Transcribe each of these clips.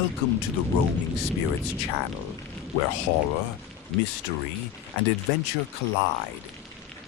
Welcome to the Roaming Spirits channel, where horror, mystery, and adventure collide.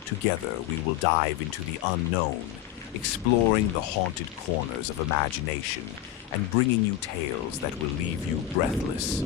Together, we will dive into the unknown, exploring the haunted corners of imagination and bringing you tales that will leave you breathless.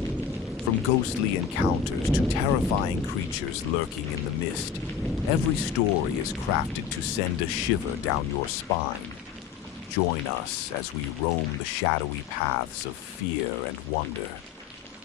From ghostly encounters to terrifying creatures lurking in the mist, every story is crafted to send a shiver down your spine. Join us as we roam the shadowy paths of fear and wonder.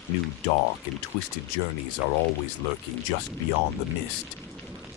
New dark and twisted journeys are always lurking just beyond the mist.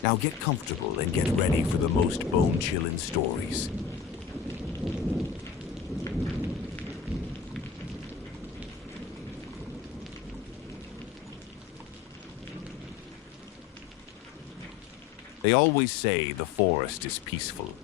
Now get comfortable and get ready for the most bone-chilling stories. They always say the forest is peaceful.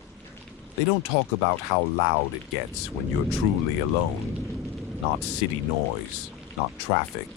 They don't talk about how loud it gets when you're truly alone. Not city noise, not traffic,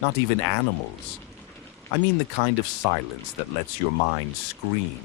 not even animals. I mean the kind of silence that lets your mind scream.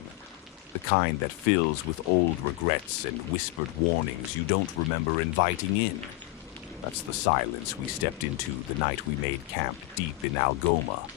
The kind that fills with old regrets and whispered warnings you don't remember inviting in. That's the silence we stepped into the night we made camp deep in Algoma.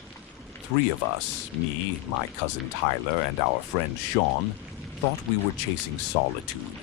3 of us, me, my cousin Tyler, and our friend Sean, thought we were chasing solitude.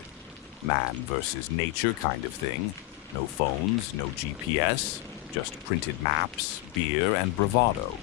Man versus nature kind of thing. No phones, no GPS, just printed maps, beer, and bravado.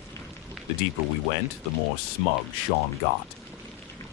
The deeper we went, the more smug Sean got.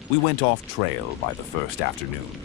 We went off trail by the first afternoon,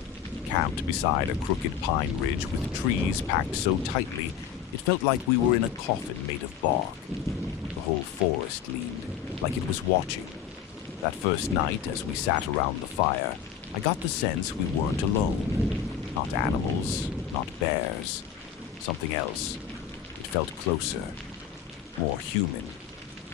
camped beside a crooked pine ridge with trees packed so tightly it felt like we were in a coffin made of bark. The whole forest leaned, like it was watching. That first night, as we sat around the fire, I got the sense we weren't alone. Not animals, not bears. Something else. It felt closer, more human,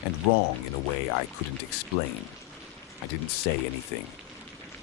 and wrong in a way I couldn't explain. I didn't say anything.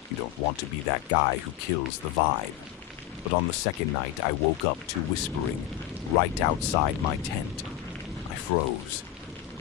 You don't want to be that guy who kills the vibe. But on the second night, I woke up to whispering right outside my tent. I froze.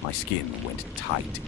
My skin went tight.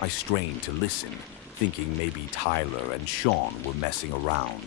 I strained to listen, thinking maybe Tyler and Sean were messing around.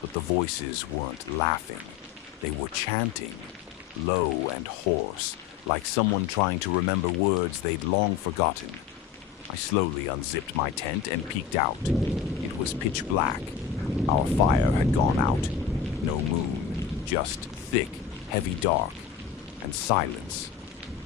But the voices weren't laughing. They were chanting, low and hoarse, like someone trying to remember words they'd long forgotten. I slowly unzipped my tent and peeked out. It was pitch black. Our fire had gone out. No moon, just thick, heavy dark, and silence.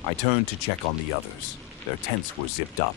I turned to check on the others. Their tents were zipped up.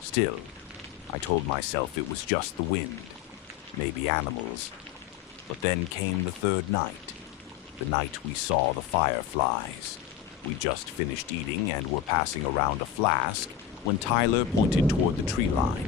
Still, I told myself it was just the wind, maybe animals. But then came the third night, the night we saw the fireflies. We just finished eating and were passing around a flask when Tyler pointed toward the tree line.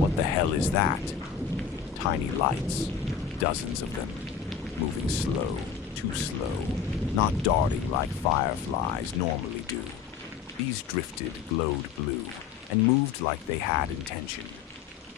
What the hell is that? Tiny lights, dozens of them, moving slow, too slow, not darting like fireflies normally do. These drifted, glowed blue, and moved like they had intention.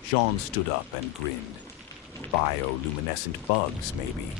Sean stood up and grinned. Bioluminescent bugs, maybe.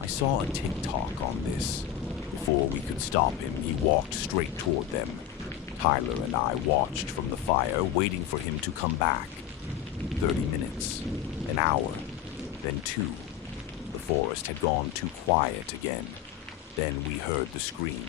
I saw a TikTok on this. Before we could stop him, he walked straight toward them. Tyler and I watched from the fire, waiting for him to come back. 30 minutes, an hour, then 2. The forest had gone too quiet again. Then we heard the scream.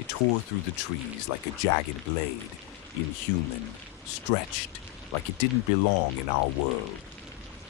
It tore through the trees like a jagged blade, inhuman, stretched, like it didn't belong in our world.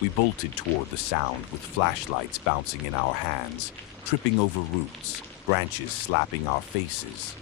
We bolted toward the sound with flashlights bouncing in our hands, tripping over roots, branches slapping our faces.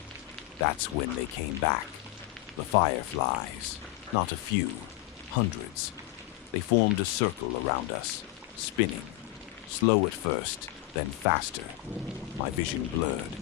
That's when they came back. The fireflies. Not a few, hundreds. They formed a circle around us, spinning. Slow at first, then faster. My vision blurred.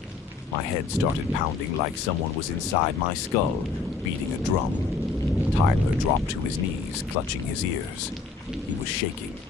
My head started pounding like someone was inside my skull, beating a drum. Tyler dropped to his knees, clutching his ears. He was shaking.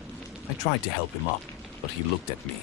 I tried to help him up, but he looked at me,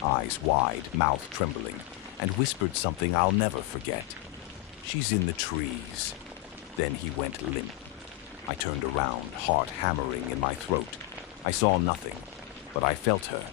eyes wide, mouth trembling, and whispered something I'll never forget. "She's in the trees." Then he went limp. I turned around, heart hammering in my throat. I saw nothing, but I felt her.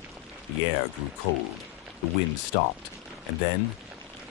The air grew cold. The wind stopped. And then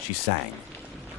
she sang.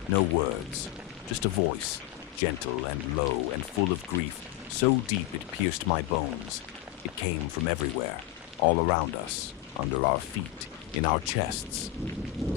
No words, just a voice, gentle and low and full of grief, so deep it pierced my bones. It came from everywhere, all around us, under our feet, in our chests.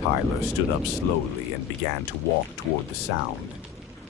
Tyler stood up slowly and began to walk toward the sound.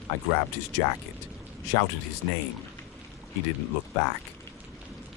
I grabbed his jacket, shouted his name. He didn't look back.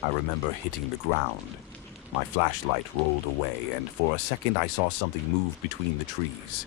I remember hitting the ground. My flashlight rolled away, and for a second I saw something move between the trees.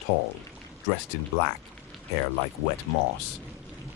Tall, dressed in black, hair like wet moss.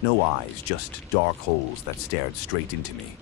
No eyes, just dark holes that stared straight into me.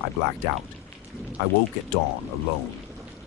I blacked out. I woke at dawn alone.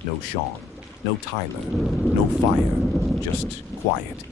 No Sean, no Tyler, no fire, just quiet,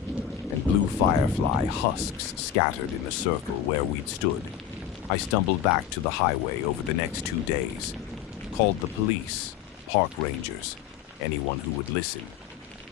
and blue firefly husks scattered in a circle where we'd stood. I stumbled back to the highway over the next 2 days. Called the police, park rangers, anyone who would listen.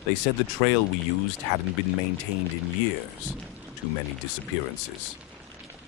They said the trail we used hadn't been maintained in years. Too many disappearances.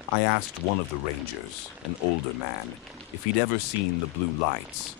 I asked one of the rangers, an older man, if he'd ever seen the blue lights.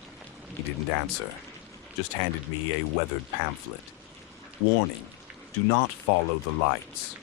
He didn't answer, just handed me a weathered pamphlet. Warning, do not follow the lights.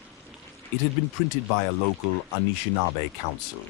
It had been printed by a local Anishinaabe council.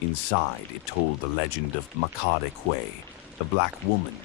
Inside, it told the legend of Makade Kwe, the black woman,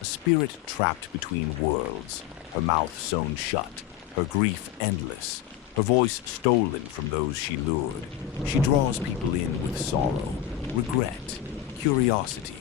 a spirit trapped between worlds, her mouth sewn shut, her grief endless, her voice stolen from those she lured. She draws people in with sorrow, regret, curiosity.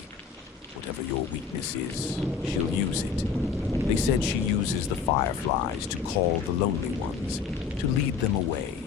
Whatever your weakness is, she'll use it. They said she uses the fireflies to call the lonely ones, to lead them away,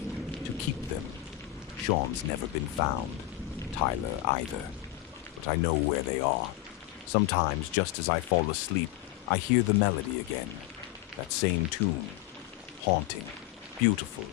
to keep them. Sean's never been found, Tyler either, but I know where they are. Sometimes, just as I fall asleep, I hear the melody again, that same tune, haunting, beautiful,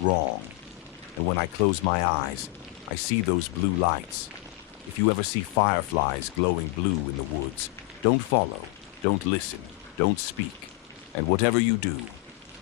wrong. And when I close my eyes, I see those blue lights. If you ever see fireflies glowing blue in the woods, don't follow, don't listen, don't speak. And whatever you do,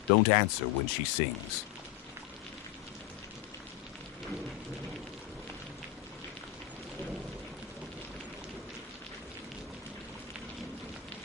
don't answer when she sings.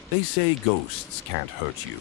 They say ghosts can't hurt you,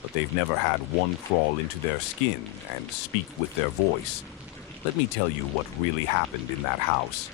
but they've never had one crawl into their skin and speak with their voice. Let me tell you what really happened in that house.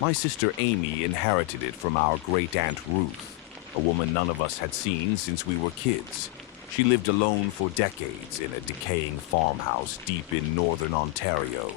My sister Amy inherited it from our great-aunt Ruth, a woman none of us had seen since we were kids. She lived alone for decades in a decaying farmhouse deep in northern Ontario.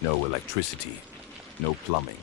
No electricity, no plumbing.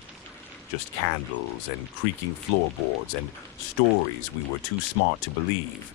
Just candles and creaking floorboards and stories we were too smart to believe.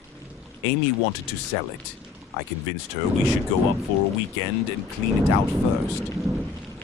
Amy wanted to sell it. I convinced her we should go up for a weekend and clean it out first.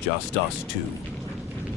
Just us two.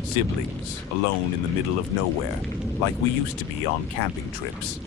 Siblings, alone in the middle of nowhere, like we used to be on camping trips.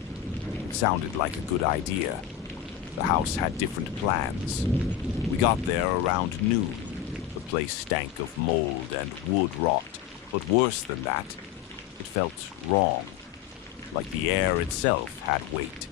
It sounded like a good idea. The house had different plans. We got there around noon. The place stank of mold and wood rot. But worse than that, it felt wrong, like the air itself had weight.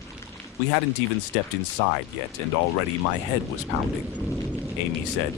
We hadn't even stepped inside yet, and already my head was pounding. Amy said,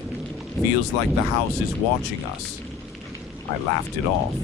"Feels like the house is watching us." I laughed it off,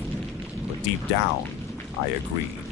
but deep down, I agreed.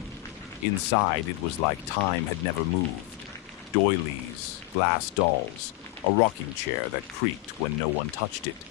Inside, it was like time had never moved. Doilies, glass dolls, a rocking chair that creaked when no one touched it.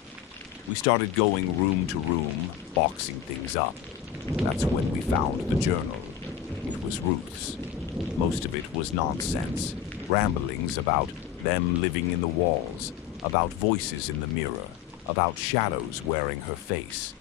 We started going room to room, boxing things up. That's when we found the journal. It was Ruth's. Most of it was nonsense, ramblings about them living in the walls, about voices in the mirror, about shadows wearing her face.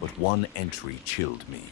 But one entry chilled me.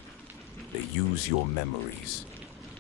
They use your memories.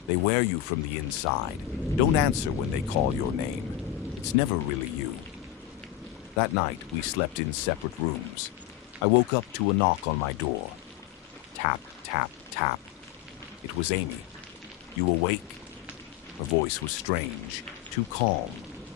They wear you from the inside. Don't answer when they call your name. It's never really you. That night, we slept in separate rooms. I woke up to a knock on my door. Tap, tap, tap. It was Amy. "You awake?" Her voice was strange, too calm,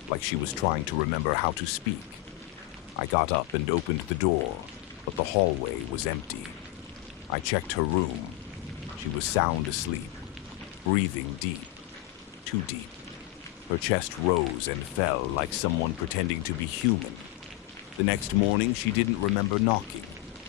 like she was trying to remember how to speak. I got up and opened the door, but the hallway was empty. I checked her room. She was sound asleep, breathing deep, too deep. Her chest rose and fell like someone pretending to be human. The next morning, she didn't remember knocking.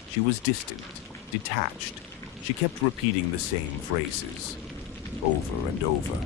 She was distant, detached. She kept repeating the same phrases, over and over.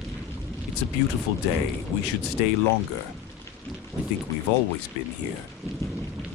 "It's a beautiful day. We should stay longer. I think we've always been here.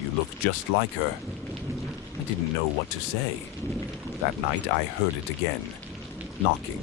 You look just like her." I didn't know what to say. That night, I heard it again, knocking.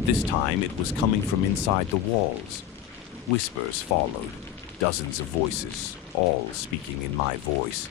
but this time it was coming from inside the walls. Whispers followed, dozens of voices, all speaking in my voice.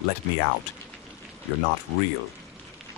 Let me out. You're not real.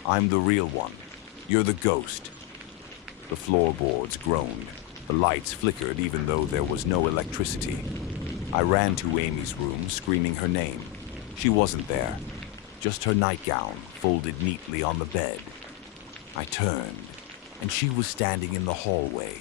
I'm the real one. You're the ghost. The floorboards groaned. The lights flickered even though there was no electricity. I ran to Amy's room, screaming her name. She wasn't there. Just her nightgown, folded neatly on the bed. I turned, and she was standing in the hallway.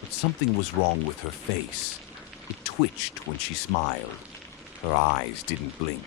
But something was wrong with her face. It twitched when she smiled. Her eyes didn't blink.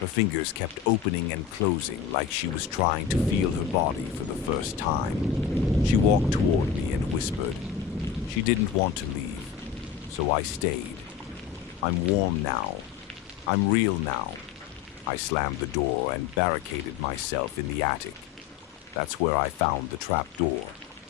Her fingers kept opening and closing like she was trying to feel her body for the first time. She walked toward me and whispered. She didn't want to leave, so I stayed. I'm warm now. I'm real now. I slammed the door and barricaded myself in the attic. That's where I found the trap door,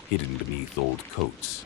hidden beneath old coats.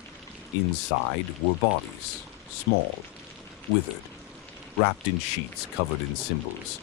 Inside were bodies, small, withered, wrapped in sheets covered in symbols.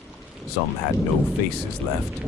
Some had no faces left,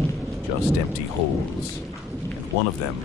just empty holes. And one of them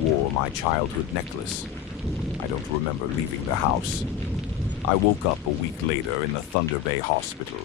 wore my childhood necklace. I don't remember leaving the house. I woke up a week later in the Thunder Bay Hospital,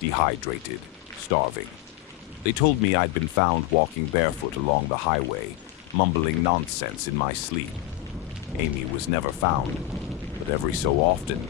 dehydrated, starving. They told me I'd been found walking barefoot along the highway, mumbling nonsense in my sleep. Amy was never found, but every so often,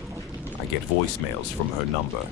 I get voicemails from her number.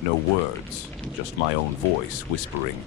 No words, just my own voice whispering,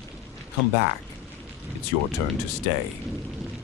"Come back. It's your turn to stay."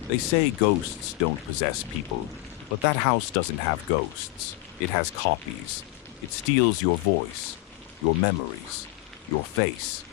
They say ghosts don't possess people, but that house doesn't have ghosts. It has copies. It steals your voice, your memories, your face.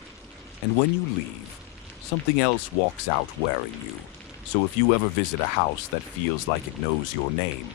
And when you leave, something else walks out wearing you. So if you ever visit a house that feels like it knows your name,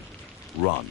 run.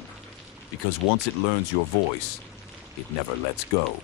Because once it learns your voice, it never lets go.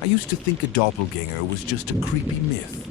I used to think a doppelganger was just a creepy myth.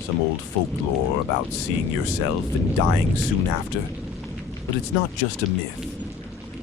Some old folklore about seeing yourself and dying soon after. But it's not just a myth.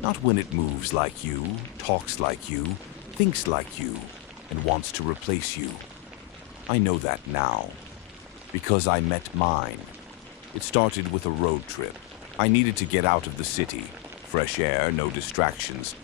Not when it moves like you, talks like you, thinks like you, and wants to replace you. I know that now. Because I met mine. It started with a road trip. I needed to get out of the city. Fresh air, no distractions.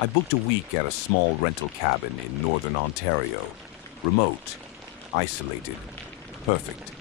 I booked a week at a small rental cabin in northern Ontario. Remote, isolated, perfect.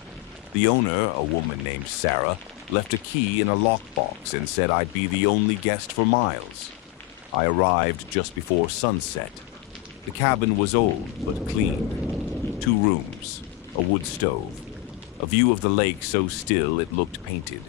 The owner, a woman named Sarah, left a key in a lockbox and said I'd be the only guest for miles. I arrived just before sunset. The cabin was old but clean. 2 rooms, a wood stove, a view of the lake so still it looked painted.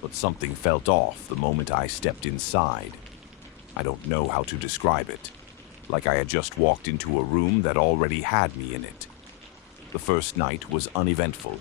But something felt off the moment I stepped inside. I don't know how to describe it. Like I had just walked into a room that already had me in it. The first night was uneventful.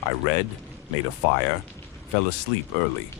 I read, made a fire, fell asleep early.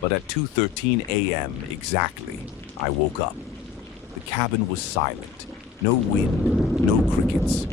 But at 2:13 a.m. exactly, I woke up. The cabin was silent. No wind, no crickets.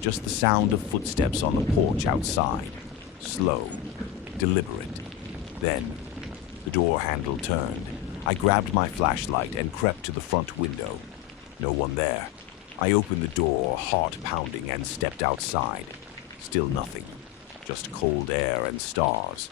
Just the sound of footsteps on the porch outside. Slow, deliberate. Then, the door handle turned. I grabbed my flashlight and crept to the front window. No one there. I opened the door, heart pounding, and stepped outside. Still nothing. Just cold air and stars.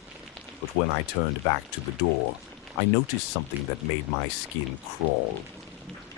But when I turned back to the door, I noticed something that made my skin crawl.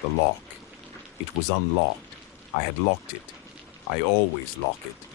The lock. It was unlocked. I had locked it. I always lock it.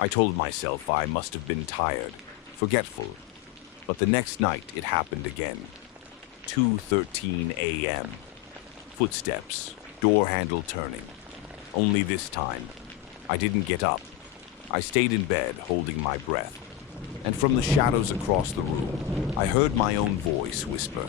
I told myself I must have been tired, forgetful. But the next night it happened again. 2:13 a.m. Footsteps, door handle turning. Only this time, I didn't get up. I stayed in bed, holding my breath. And from the shadows across the room, I heard my own voice whisper,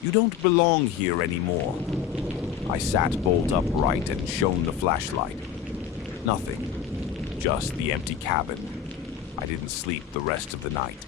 "You don't belong here anymore." I sat bolt upright and shone the flashlight. Nothing, just the empty cabin. I didn't sleep the rest of the night.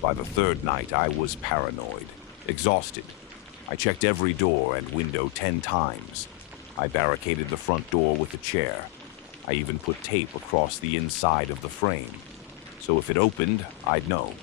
By the 3rd night, I was paranoid. Exhausted. I checked every door and window 10 times. I barricaded the front door with a chair. I even put tape across the inside of the frame. So if it opened, I'd know.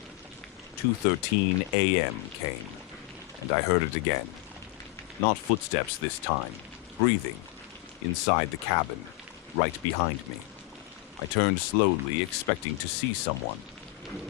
2:13 a.m. came, and I heard it again. Not footsteps this time. Breathing. Inside the cabin. Right behind me. I turned slowly, expecting to see someone.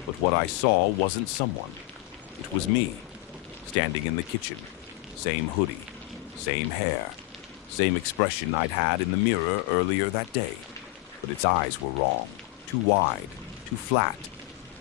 But what I saw wasn't someone. It was me. Standing in the kitchen. Same hoodie. Same hair. Same expression I'd had in the mirror earlier that day. But its eyes were wrong. Too wide. Too flat.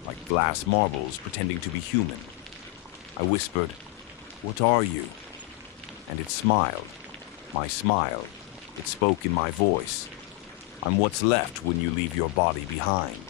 Like glass marbles pretending to be human. I whispered, "What are you?" And it smiled. My smile. It spoke in my voice. "I'm what's left when you leave your body behind."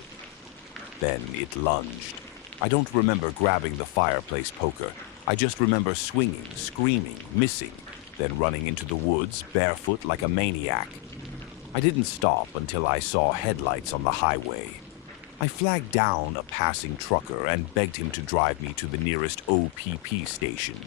Then it lunged. I don't remember grabbing the fireplace poker. I just remember swinging, screaming, missing, then running into the woods barefoot like a maniac. I didn't stop until I saw headlights on the highway. I flagged down a passing trucker and begged him to drive me to the nearest OPP station.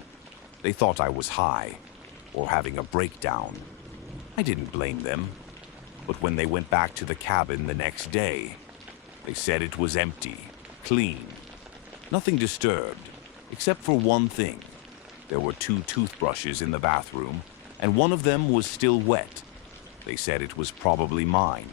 They thought I was high, or having a breakdown. I didn't blame them. But when they went back to the cabin the next day, they said it was empty, clean. Nothing disturbed, except for one thing. There were 2 toothbrushes in the bathroom, and one of them was still wet. They said it was probably mine,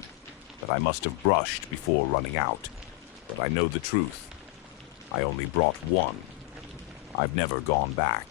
that I must have brushed before running out. But I know the truth. I only brought one. I've never gone back.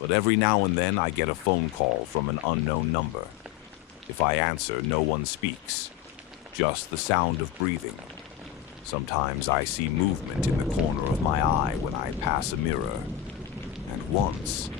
But every now and then I get a phone call from an unknown number. If I answer, no one speaks. Just the sound of breathing. Sometimes I see movement in the corner of my eye when I pass a mirror. And once,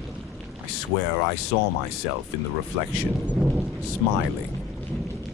I swear I saw myself in the reflection, smiling,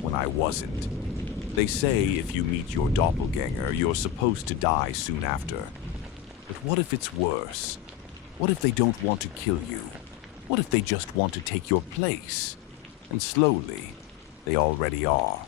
when I wasn't. They say if you meet your doppelganger, you're supposed to die soon after. But what if it's worse? What if they don't want to kill you? What if they just want to take your place? And slowly, they already are.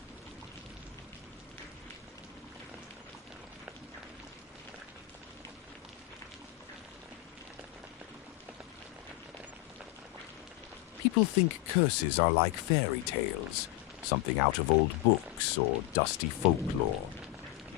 People think curses are like fairy tales, something out of old books or dusty folklore.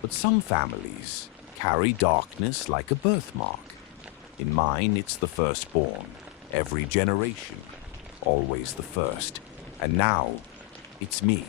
But some families carry darkness like a birthmark. In mine, it's the firstborn, every generation, always the first. And now, it's me.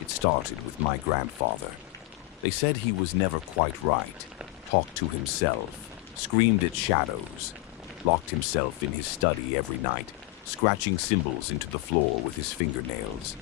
It started with my grandfather. They said he was never quite right, talked to himself, screamed at shadows, locked himself in his study every night, scratching symbols into the floor with his fingernails.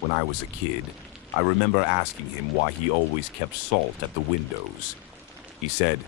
When I was a kid, I remember asking him why he always kept salt at the windows. He said,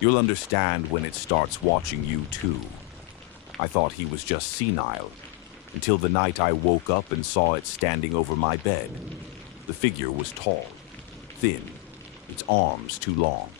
"You'll understand when it starts watching you too." I thought he was just senile, until the night I woke up and saw it standing over my bed. The figure was tall, thin, its arms too long,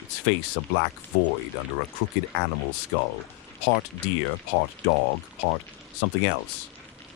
its face a black void under a crooked animal skull, part deer, part dog, part something else.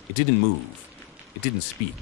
It didn't move, it didn't speak,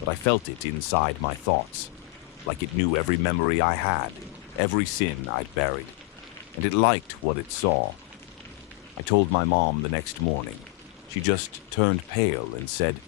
but I felt it inside my thoughts, like it knew every memory I had, every sin I'd buried, and it liked what it saw. I told my mom the next morning. She just turned pale and said,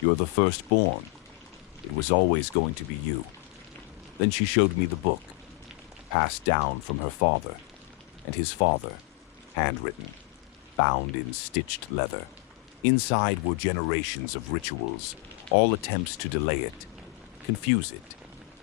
"You're the firstborn. It was always going to be you." Then she showed me the book, passed down from her father, and his father, handwritten, bound in stitched leather. Inside were generations of rituals, all attempts to delay it, confuse it,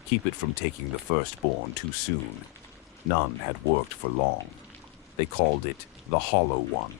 keep it from taking the firstborn too soon. None had worked for long. They called it the Hollow One.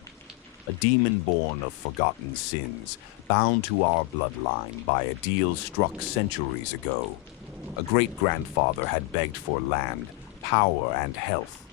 A demon born of forgotten sins, bound to our bloodline by a deal struck centuries ago. A great-grandfather had begged for land, power, and health,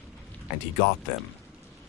and he got them.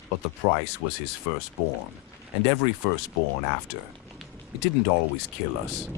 But the price was his firstborn, and every firstborn after. It didn't always kill us.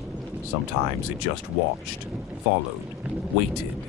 Sometimes it just watched, followed, waited.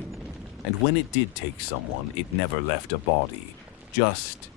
And when it did take someone, it never left a body, just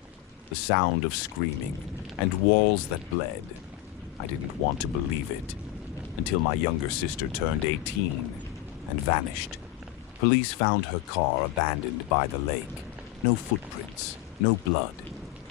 the sound of screaming, and walls that bled. I didn't want to believe it, until my younger sister turned 18 and vanished. Police found her car abandoned by the lake. No footprints, no blood,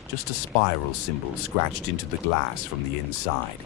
just a spiral symbol scratched into the glass from the inside.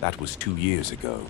That was 2 years ago.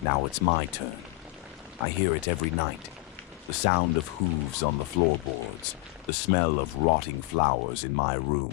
Now it's my turn. I hear it every night. The sound of hooves on the floorboards, the smell of rotting flowers in my room,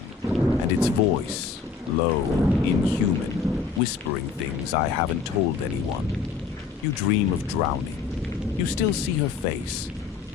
and its voice, low, inhuman, whispering things I haven't told anyone. You dream of drowning. You still see her face.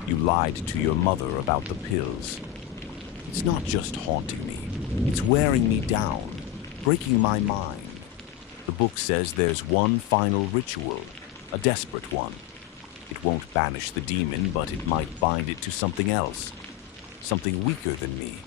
You lied to your mother about the pills. It's not just haunting me. It's wearing me down, breaking my mind. The book says there's one final ritual, a desperate one. It won't banish the demon, but it might bind it to something else. Something weaker than me,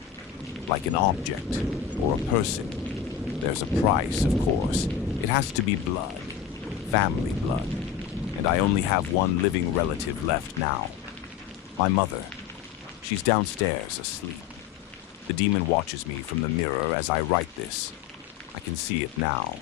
like an object or a person. There's a price, of course. It has to be blood, family blood. And I only have one living relative left now. My mother. She's downstairs, asleep. The demon watches me from the mirror as I write this. I can see it now,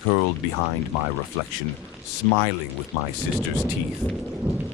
curled behind my reflection, smiling with my sister's teeth.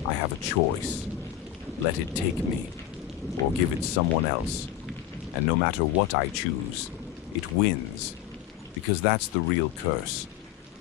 I have a choice. Let it take me, or give it someone else. And no matter what I choose, it wins. Because that's the real curse.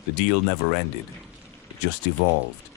The deal never ended. It just evolved.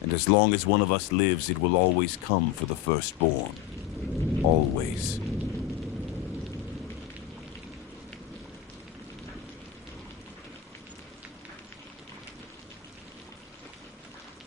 And as long as one of us lives, it will always come for the firstborn. Always.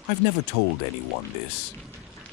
I've never told anyone this.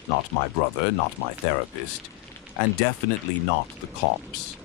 Not my brother, not my therapist, and definitely not the cops.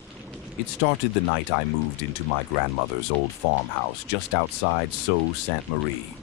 It started the night I moved into my grandmother's old farmhouse just outside Sault-Ste-Marie.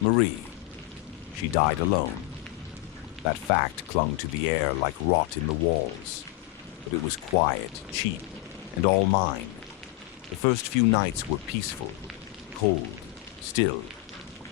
Marie. She died alone. That fact clung to the air like rot in the walls. But it was quiet, cheap, and all mine. The first few nights were peaceful, cold, still.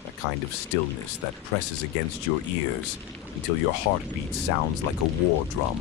That kind of stillness that presses against your ears until your heartbeat sounds like a war drum.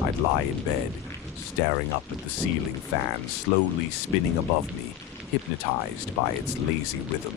I'd lie in bed, staring up at the ceiling fan slowly spinning above me, hypnotized by its lazy rhythm.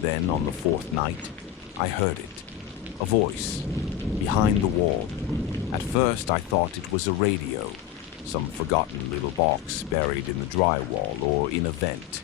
Then, on the fourth night, I heard it. A voice, behind the wall. At first, I thought it was a radio, some forgotten little box buried in the drywall or in a vent.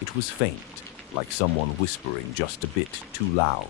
It was faint, like someone whispering just a bit too loud.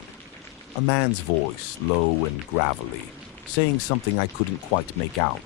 A man's voice, low and gravelly, saying something I couldn't quite make out.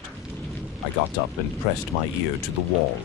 I got up and pressed my ear to the wall.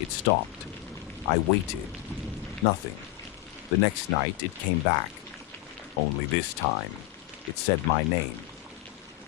It stopped. I waited. Nothing. The next night, it came back. Only this time, it said my name.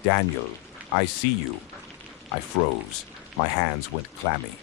Daniel, I see you. I froze. My hands went clammy.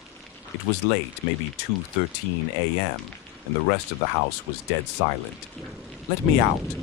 It was late, maybe 2:13 a.m., and the rest of the house was dead silent. Let me out.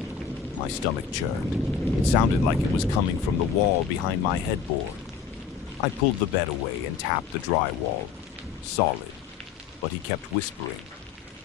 My stomach churned. It sounded like it was coming from the wall behind my headboard. I pulled the bed away and tapped the drywall. Solid. But he kept whispering.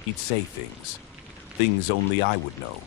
He'd say things only I would know.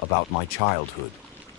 About my childhood.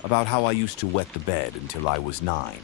About how I used to wet the bed until I was 9.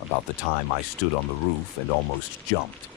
About the time I stood on the roof and almost jumped.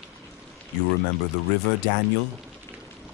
You remember the river, Daniel?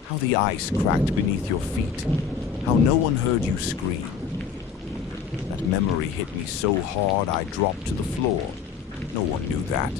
How the ice cracked beneath your feet. How no one heard you scream. That memory hit me so hard I dropped to the floor. No one knew that.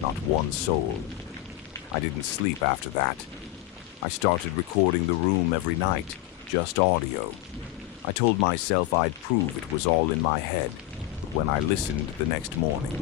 Not one soul. I didn't sleep after that. I started recording the room every night, just audio. I told myself I'd prove it was all in my head, but when I listened the next morning,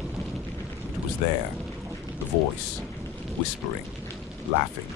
it was there. The voice, whispering, laughing,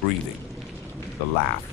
breathing. The laugh.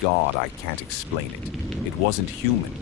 God, I can't explain it. It wasn't human.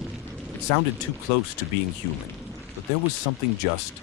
It sounded too close to being human, but there was something just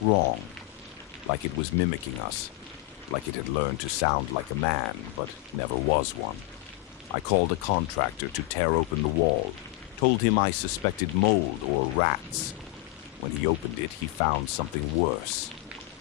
wrong. Like it was mimicking us. Like it had learned to sound like a man, but never was one. I called a contractor to tear open the wall, told him I suspected mold or rats. When he opened it, he found something worse.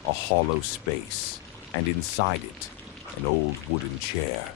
A hollow space, and inside it, an old wooden chair,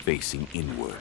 facing inward,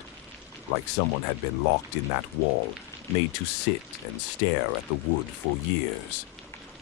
like someone had been locked in that wall, made to sit and stare at the wood for years.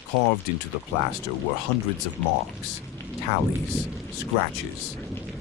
Carved into the plaster were hundreds of marks, tallies, scratches,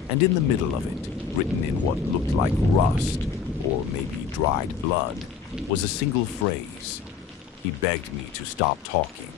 and in the middle of it, written in what looked like rust, or maybe dried blood, was a single phrase. He begged me to stop talking.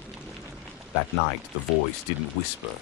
That night, the voice didn't whisper.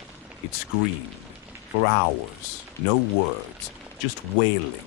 It screamed. For hours, no words, just wailing.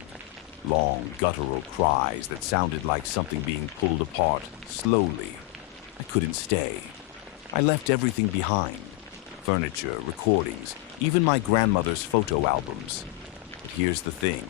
Long, guttural cries that sounded like something being pulled apart slowly. I I couldn't stay. I left everything behind. Furniture, recordings, even my grandmother's photo albums. But here's the thing.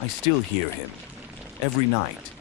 I still hear him. Every night.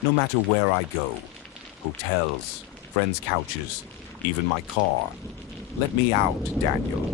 No matter where I go. Hotels, friends' couches, even my car. Let me out, Daniel.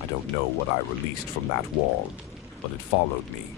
I don't know what I released from that wall, but it followed me.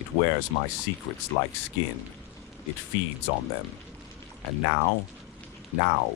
It wears my secrets like skin. It feeds on them. And now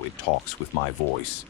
it talks with my voice.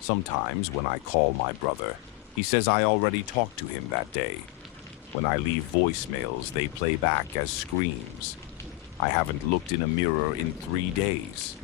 Sometimes when I call my brother, he says I already talked to him that day. When I leave voicemails, they play back as screams. I haven't looked in a mirror in 3 days.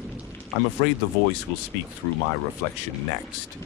I'm afraid the voice will speak through my reflection next.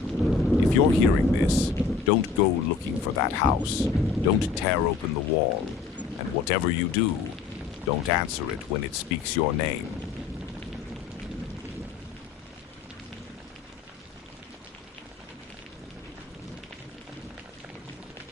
If you're hearing this, don't go looking for that house. Don't tear open the wall. And whatever you do, don't answer it when it speaks your name.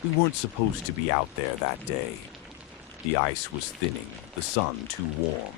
We weren't supposed to be out there that day. The ice was thinning, the sun too warm.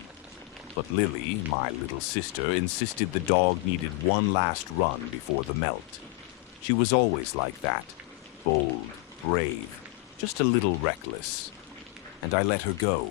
But Lily, my little sister, insisted the dog needed one last run before the melt. She was always like that, bold, brave, just a little reckless. And I let her go.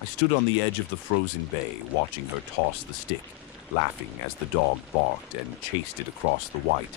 I stood on the edge of the frozen bay, watching her toss the stick, laughing as the dog barked and chased it across the white.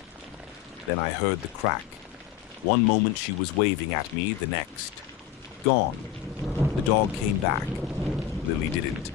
Then I heard the crack. One moment she was waving at me, the next. Gone. The dog came back. Lily didn't.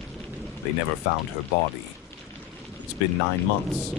They never found her body. It's been 9 months.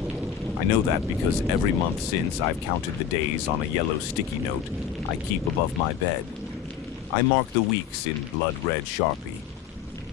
I know that because every month since I've counted the days on a yellow sticky note I keep above my bed. I mark the weeks in blood-red Sharpie.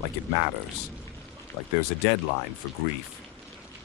Like it matters. Like there's a deadline for grief.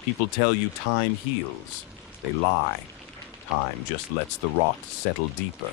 People tell you time heals. They lie. Time just lets the rot settle deeper.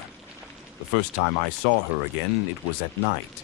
The first time I saw her again, it was at night.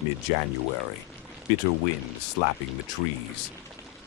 Mid-January. Bitter wind slapping the trees.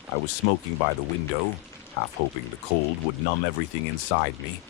I was smoking by the window, half hoping the cold would numb everything inside me.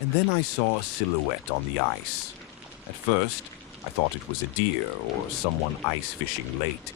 And then I saw a silhouette on the ice. At first, I thought it was a deer or someone ice fishing late.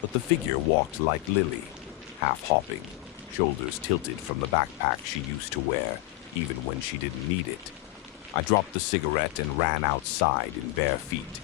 But the figure walked like Lily, half hopping, shoulders tilted from the backpack she used to wear, even when she didn't need it. I dropped the cigarette and ran outside in bare feet.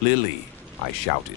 "Lily!" I shouted.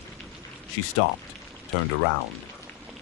She stopped, turned around,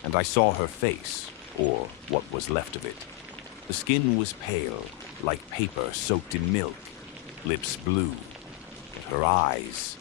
and I saw her face, or what was left of it. The skin was pale, like paper soaked in milk, lips blue. But her eyes,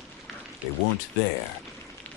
they weren't there.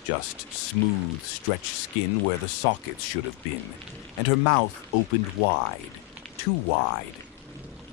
Just smooth, stretched skin where the sockets should have been, and her mouth opened wide, too wide.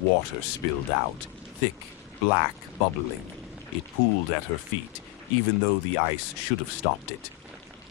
Water spilled out, thick, black, bubbling. It pooled at her feet, even though the ice should have stopped it.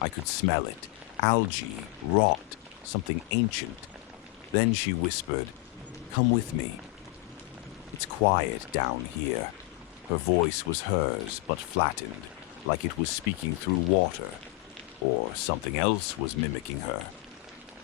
I could smell it. Algae, rot, something ancient. Then she whispered, "Come with me." It's quiet down here. Her voice was hers, but flattened, like it was speaking through water, or something else was mimicking her.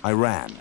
I ran,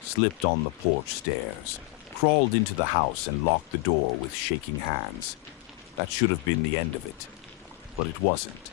slipped on the porch stairs, crawled into the house and locked the door with shaking hands. That should have been the end of it, but it wasn't.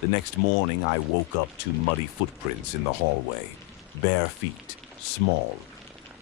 The next morning I woke up to muddy footprints in the hallway, bare feet, small.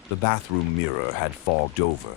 The bathroom mirror had fogged over.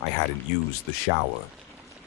I hadn't used the shower,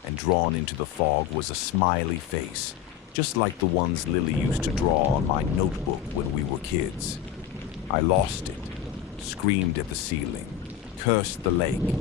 and drawn into the fog was a smiley face, just like the ones Lily used to draw on my notebook when we were kids. I lost it, screamed at the ceiling, cursed the lake,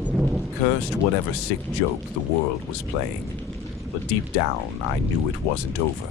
cursed whatever sick joke the world was playing. But deep down, I knew it wasn't over,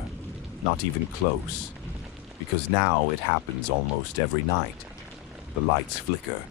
not even close, because now it happens almost every night. The lights flicker,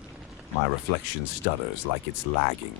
my reflection stutters like it's lagging.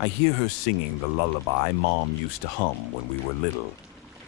I hear her singing the lullaby Mom used to hum when we were little,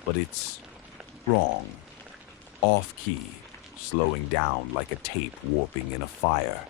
but it's wrong, off-key, slowing down like a tape warping in a fire.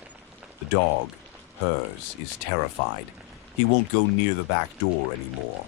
The dog, hers, is terrified. He won't go near the back door anymore.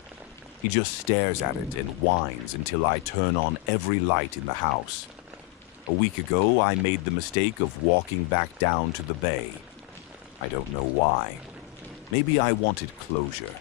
He just stares at it and whines until I turn on every light in the house. A week ago, I made the mistake of walking back down to the bay. I don't know why. Maybe I wanted closure.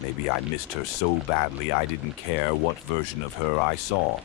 Maybe I missed her so badly I didn't care what version of her I saw.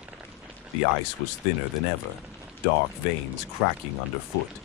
The ice was thinner than ever, dark veins cracking underfoot.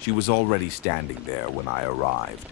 She was already standing there when I arrived.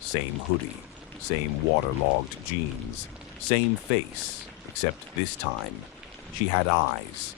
Same hoodie, same waterlogged jeans, same face, except this time she had eyes.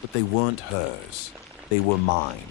But they weren't hers, they were mine.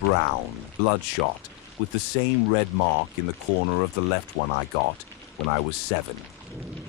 Brown, bloodshot, with the same red mark in the corner of the left one I got when I was 7.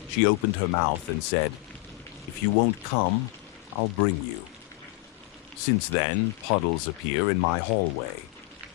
She opened her mouth and said, "If you won't come, I'll bring you." Since then, puddles appear in my hallway.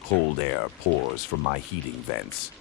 Cold air pours from my heating vents.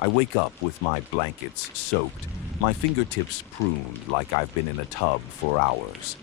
I wake up with my blankets soaked, my fingertips pruned like I've been in a tub for hours.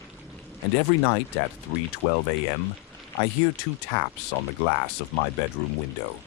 And every night at 3:12 a.m., I hear 2 taps on the glass of my bedroom window.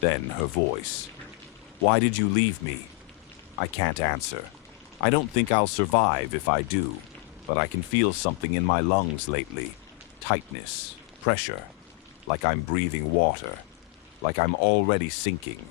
Then her voice. "Why did you leave me?" I can't answer. I don't think I'll survive if I do, but I can feel something in my lungs lately. Tightness, pressure, like I'm breathing water, like I'm already sinking.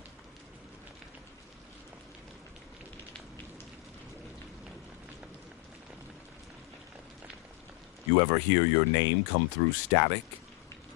You ever hear your name come through static?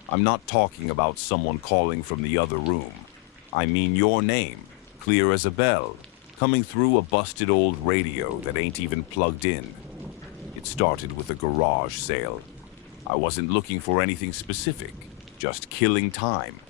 I'm not talking about someone calling from the other room. I mean your name, clear as a bell, coming through a busted old radio that ain't even plugged in. It started with a garage sale. I wasn't looking for anything specific, just killing time.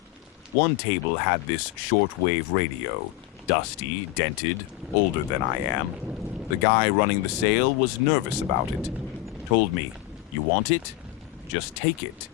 One table had this shortwave radio, dusty, dented, older than I am. The guy running the sale was nervous about it. Told me, "You want it? Just take it."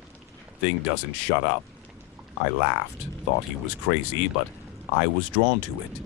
Thing doesn't shut up. I laughed, thought he was crazy, but I was drawn to it.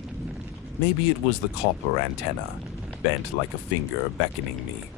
Maybe it was the copper antenna, bent like a finger beckoning me.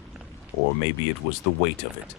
Or maybe it was the weight of it,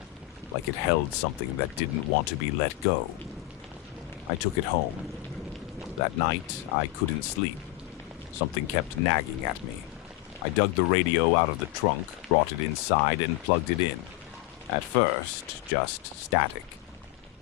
like it held something that didn't want to be let go. I took it home. That night, I couldn't sleep. Something kept nagging at me. I dug the radio out of the trunk, brought it inside, and plugged it in. At first, just static.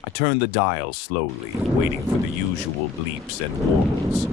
I turned the dial slowly, waiting for the usual bleeps and warbles.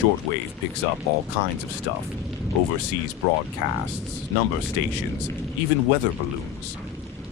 Shortwave picks up all kinds of stuff. Overseas broadcasts, number stations, even weather balloons.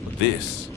But this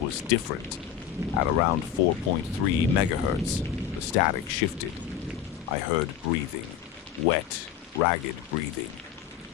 was different. At around 4.3 megahertz, the static shifted. I heard breathing, wet, ragged breathing.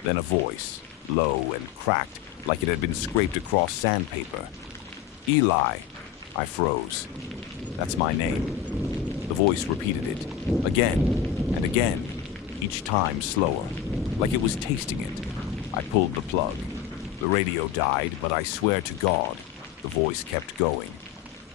Then a voice, low and cracked, like it had been scraped across sandpaper. "Eli." I froze. That's my name. The voice repeated it, again and again, each time slower, like it was tasting it. I pulled the plug. The radio died, but I swear to God, the voice kept going.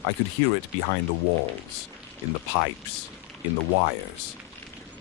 I could hear it behind the walls, in the pipes, in the wires.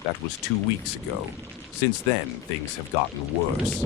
That was 2 weeks ago. Since then, things have gotten worse.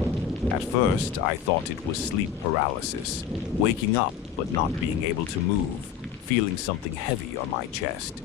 At first, I thought it was sleep paralysis, waking up but not being able to move, feeling something heavy on my chest.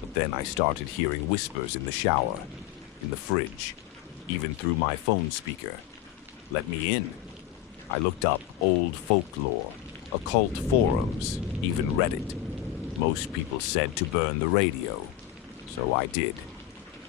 But then I started hearing whispers in the shower, in the fridge, even through my phone speaker. Let me in. I looked up old folklore, occult forums, even Reddit. Most people said to burn the radio, so I did.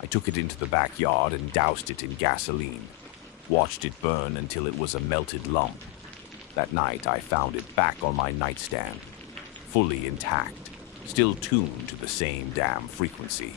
I took it into the backyard and doused it in gasoline. Watched it burn until it was a melted lump. That night, I found it back on my nightstand, fully intact, still tuned to the same damn frequency.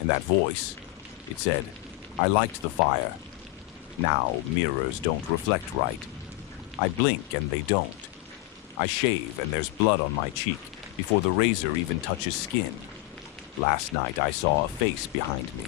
And that voice, it said, "I liked the fire. Now, mirrors don't reflect right. I blink and they don't. I shave and there's blood on my cheek before the razor even touches skin. Last night I saw a face behind me,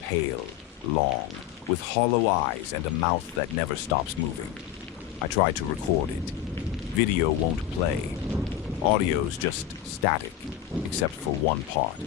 pale, long, with hollow eyes and a mouth that never stops moving. I tried to record it. Video won't play. Audio's just static, except for one part.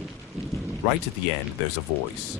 Right at the end, there's a voice.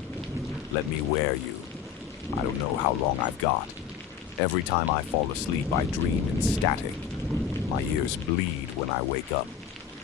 Let me wear you. I don't know how long I've got. Every time I fall asleep, I dream in static. My ears bleed when I wake up.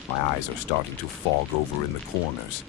My eyes are starting to fog over in the corners.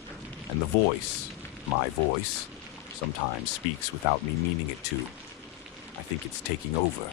And the voice, my voice, sometimes speaks without me meaning it to. I think it's taking over,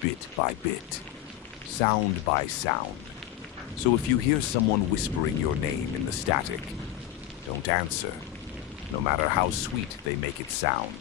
bit by bit, sound by sound. So if you hear someone whispering your name in the static, don't answer, no matter how sweet they make it sound.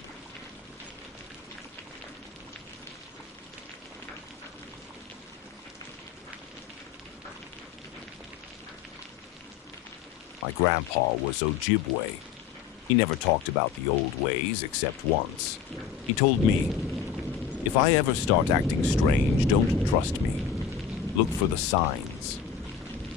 My grandpa was Ojibwe. He never talked about the old ways except once. He told me, if I ever start acting strange, don't trust me. Look for the signs.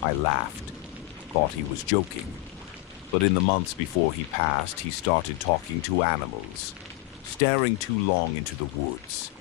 I laughed, thought he was joking. But in the months before he passed, he started talking to animals, staring too long into the woods.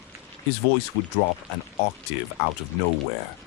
His voice would drop an octave out of nowhere.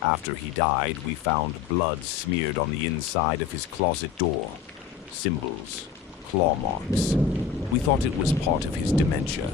After he died, we found blood smeared on the inside of his closet door. Symbols, claw marks. We thought it was part of his dementia.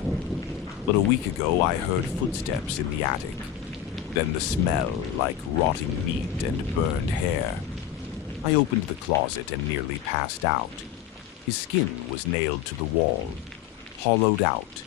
But a week ago, I heard footsteps in the attic. Then the smell like rotting meat and burned hair. I opened the closet and nearly passed out. His skin was nailed to the wall, hollowed out,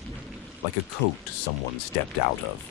like a coat someone stepped out of.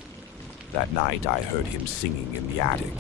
That night, I heard him singing in the attic.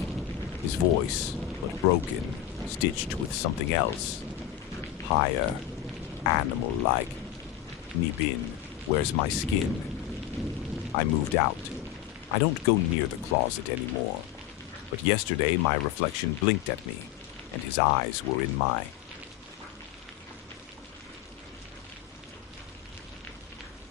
His voice, but broken, stitched with something else. Higher, animal-like. Nibin, where's my skin? I moved out. I don't go near the closet anymore. But yesterday, my reflection blinked at me, and his eyes were in my...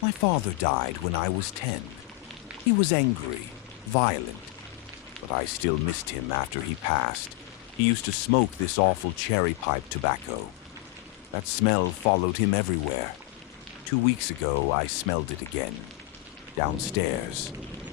My father died when I was 10. He was angry, violent, but I still missed him after he passed. He used to smoke this awful cherry pipe tobacco. That smell followed him everywhere. 2 weeks ago, I smelled it again. Downstairs,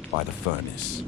by the furnace.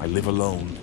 I live alone.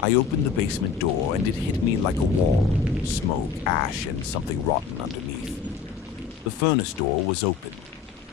I opened the basement door and it hit me like a wall. Smoke, ash, and something rotten underneath. The furnace door was open.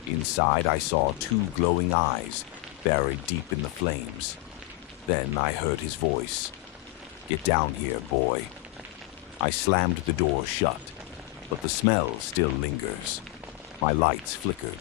Inside, I saw 2 glowing eyes, buried deep in the flames. Then I heard his voice. "Get down here, boy." I slammed the door shut, but the smell still lingers. My lights flickered.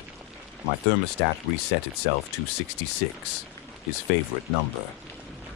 My thermostat reset itself to 66, his favorite number.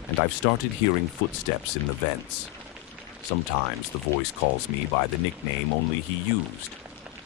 And I've started hearing footsteps in the vents. Sometimes the voice calls me by the nickname only he used.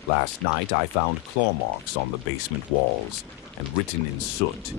Last night, I found claw marks on the basement walls and written in soot.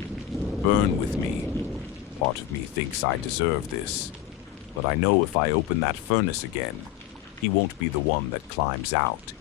"Burn with me." Part of me thinks I deserve this. But I know if I open that furnace again, he won't be the one that climbs out.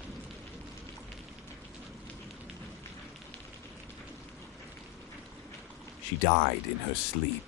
She died in her sleep.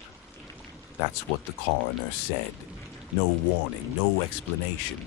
That's what the coroner said. No warning, no explanation.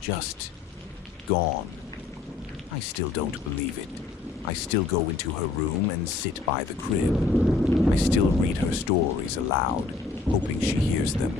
Just gone. I still don't believe it. I still go into her room and sit by the crib. I still read her stories aloud, hoping she hears them.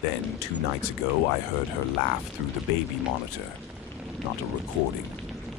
Then, 2 nights ago, I heard her laugh through the baby monitor. Not a recording,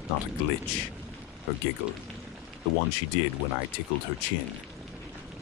not a glitch. Her giggle, the one she did when I tickled her chin.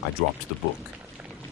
I dropped the book.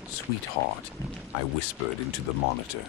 "Sweetheart," I whispered into the monitor.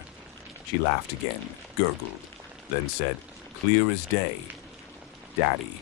She laughed again, gurgled, then said, clear as day, "Daddy."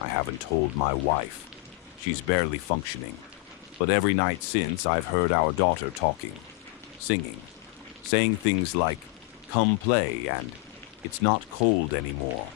I haven't told my wife. She's barely functioning. But every night since, I've heard our daughter talking, singing, saying things like, "Come play," and "It's not cold anymore."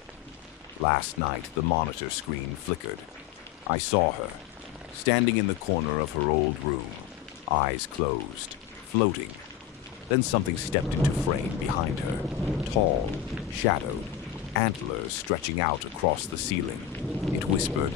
Last night, the monitor screen flickered. I saw her, standing in the corner of her old room, eyes closed, floating. Then something stepped into frame behind her, tall, shadowed, antlers stretching out across the ceiling. It whispered,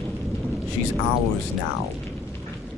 "She's ours now."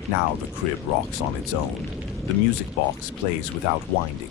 Now the crib rocks on its own. The music box plays without winding.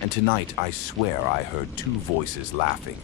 And tonight, I swear I heard 2 voices laughing.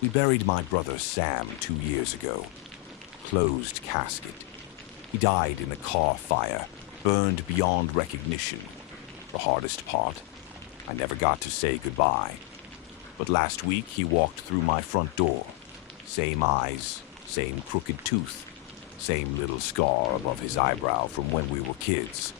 We buried my brother Sam 2 years ago. Closed casket. He died in a car fire, burned beyond recognition. The hardest part, I never got to say goodbye. But last week, he walked through my front door. Same eyes, same crooked tooth, same little scar above his eyebrow from when we were kids.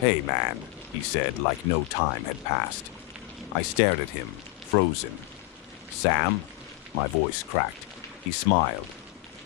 "Hey, man," he said, like no time had passed. I stared at him, frozen. "Sam?" My voice cracked. He smiled.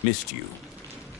"Missed you."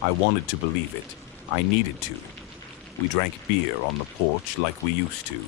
I wanted to believe it. I needed to. We drank beer on the porch like we used to.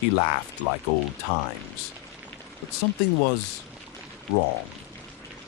He laughed like old times. But something was wrong.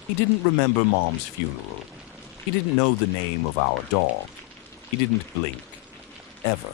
He didn't remember Mom's funeral. He didn't know the name of our dog. He didn't blink. Ever.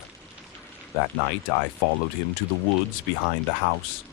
That night, I followed him to the woods behind the house.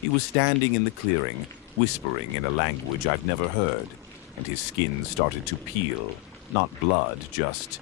He was standing in the clearing, whispering in a language I've never heard, and his skin started to peel. Not blood, just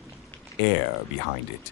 air behind it,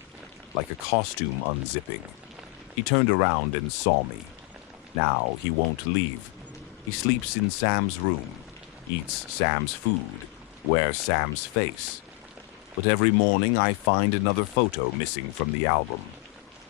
like a costume unzipping. He turned around and saw me. Now he won't leave. He sleeps in Sam's room, eats Sam's food, wears Sam's face. But every morning I find another photo missing from the album,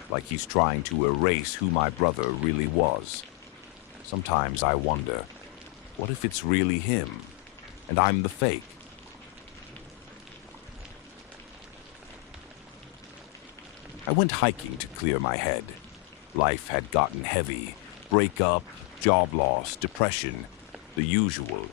like he's trying to erase who my brother really was. Sometimes I wonder, what if it's really him, and I'm the fake? I went hiking to clear my head. Life had gotten heavy. Breakup, job loss, depression, the usual.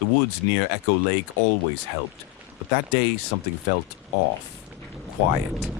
The woods near Echo Lake always helped, but that day something felt off, quiet,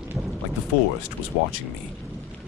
like the forest was watching me.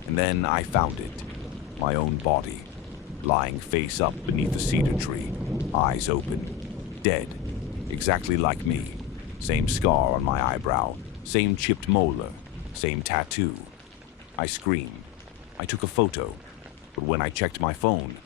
And then I found it, my own body, lying face up beneath a cedar tree, eyes open, dead, exactly like me. Same scar on my eyebrow, same chipped molar, same tattoo. I screamed. I took a photo, but when I checked my phone,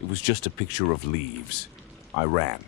it was just a picture of leaves. I ran.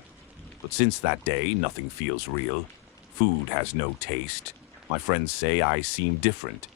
But since that day, nothing feels real. Food has no taste. My friends say I seem different,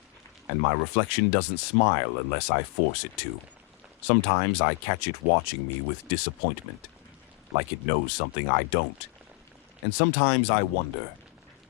and my reflection doesn't smile unless I force it to. Sometimes I catch it watching me with disappointment, like it knows something I don't. And sometimes I wonder,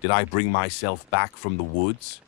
did I bring myself back from the woods?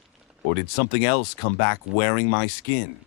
Or did something else come back wearing my skin?